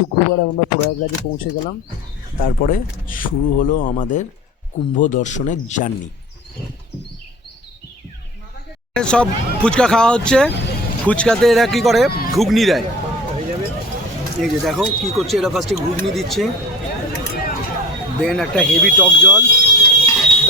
শুক্রবার আমরা প্রয়াগরাজে পৌঁছে গেলাম। তারপরে শুরু হলো আমাদের কুম্ভ দর্শনের জার্নি। সব ফুচকা খাওয়া হচ্ছে। ফুচকাতে এরা কী করে, ঘুগনি দেয়। এই যে দেখো কী করছে এরা, ফার্স্টে ঘুগনি দিচ্ছে, দেন একটা হেভি টক জল,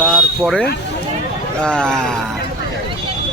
তারপরে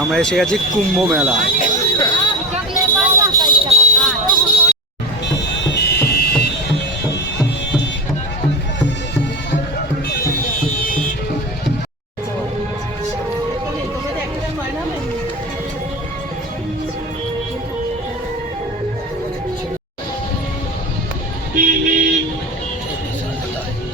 আমরা এসে গেছি কুম্ভ মেলায়।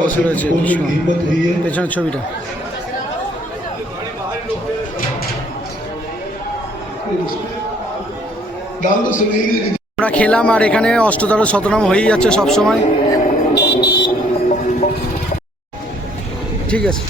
বসে রয়েছে পেছনের ছবিটা। আমরা খেলাম আর এখানে অষ্টদর শতনাম হয়েই যাচ্ছে সব সময়। ঠিক আছে,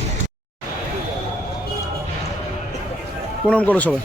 প্রণাম করো সবাই।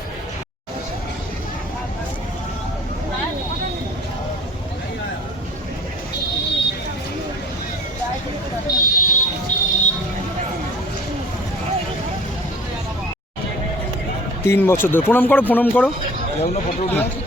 তিন বছর ধরে প্রণাম করো, প্রণাম করো।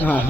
হ্যাঁ,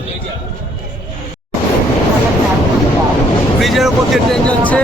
ব্রিজের উপর দিয়ে ট্রেন যাচ্ছে,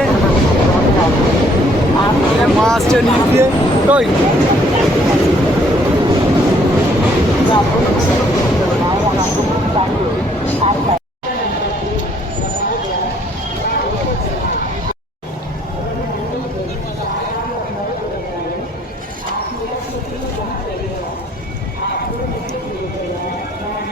মা আসছে নিচ দিয়ে। কই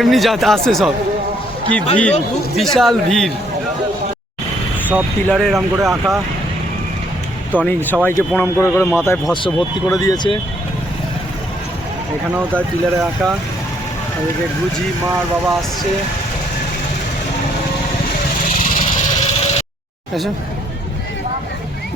এমনি যাতে আসছে সব, কি ভিড়, বিশাল ভিড়। সব পিলারে এরম করে আঁকা। টনি সবাইকে প্রণাম করে করে মাথায় ভস্য ভর্তি করে দিয়েছে। এখানেও তার পিলারে আঁকা। এদিকে গুজি মার বাবা আসছে।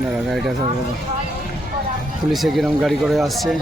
দাঁড়া, গাড়িটা পুলিশে কিরম গাড়ি করে আসছে।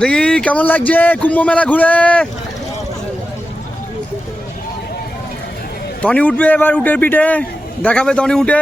দেখি কেমন লাগছে কুম্ভ মেলা ঘুরে। টনি উঠবে এবার, উটের পিঠে দেখাবে টনি উঠে।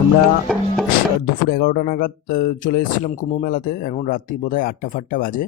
আমরা দুপুর 11টা নাগাদ চলে এসেছিলাম কুম্ভ মেলাতে। এখন রাত্রি বোধহয় 8টা-ফাটটা বাজে।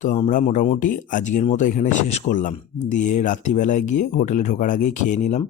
তো আমরা মোটামুটি আজকের মতো এখানে শেষ করলাম। দিয়ে রাত্রিবেলায় গিয়ে হোটেলে ঢোকার আগেই খেয়ে নিলাম।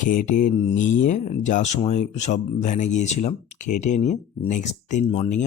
খেয়ে টেয়ে নিয়ে যাওয়ার সময় সব ভ্যানে গিয়েছিলাম। খেয়ে টেয়ে নিয়ে নেক্সট দিন মর্নিংয়ে